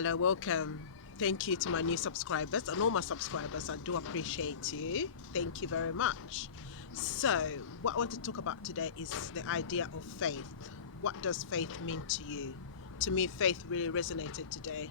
Hello, welcome. Thank you to my new subscribers and all my subscribers. I do appreciate you. Thank you very much. So, what I want to talk about today is the idea of faith. What does faith mean to you? To me, faith really resonated today.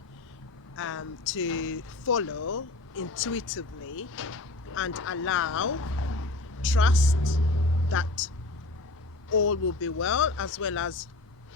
To follow intuitively and allow trust that all will be well, as well as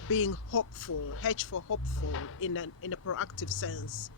being hopeful, H for hopeful in a proactive sense,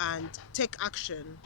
and take action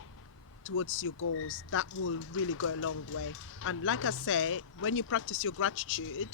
towards your goals. That will really go a long way. And like I say, when you practice your gratitude,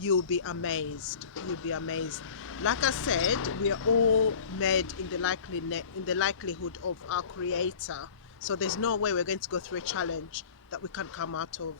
you'll be amazed. You'll be amazed. Like I said, we are all made in the likelihood of our creator. So there's no way we're going to go through a challenge that we can't come out of.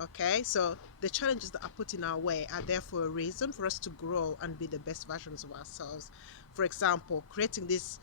Okay, so the challenges that are put in our way are there for a reason, for us to grow and be the best versions of ourselves. For example, creating these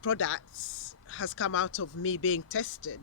products has come out of me being tested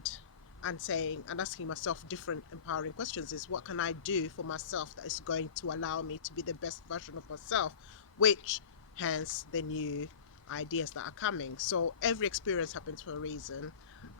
and saying and asking myself different empowering questions. Is what can I do for myself that is going to allow me to be the best version of myself, which hence the new ideas that are coming. So every experience happens for a reason.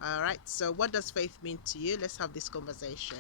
All right, so what does faith mean to you? Let's have this conversation.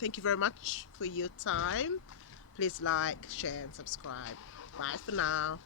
Thank you very much for your time. Please like, share and subscribe. Bye for now.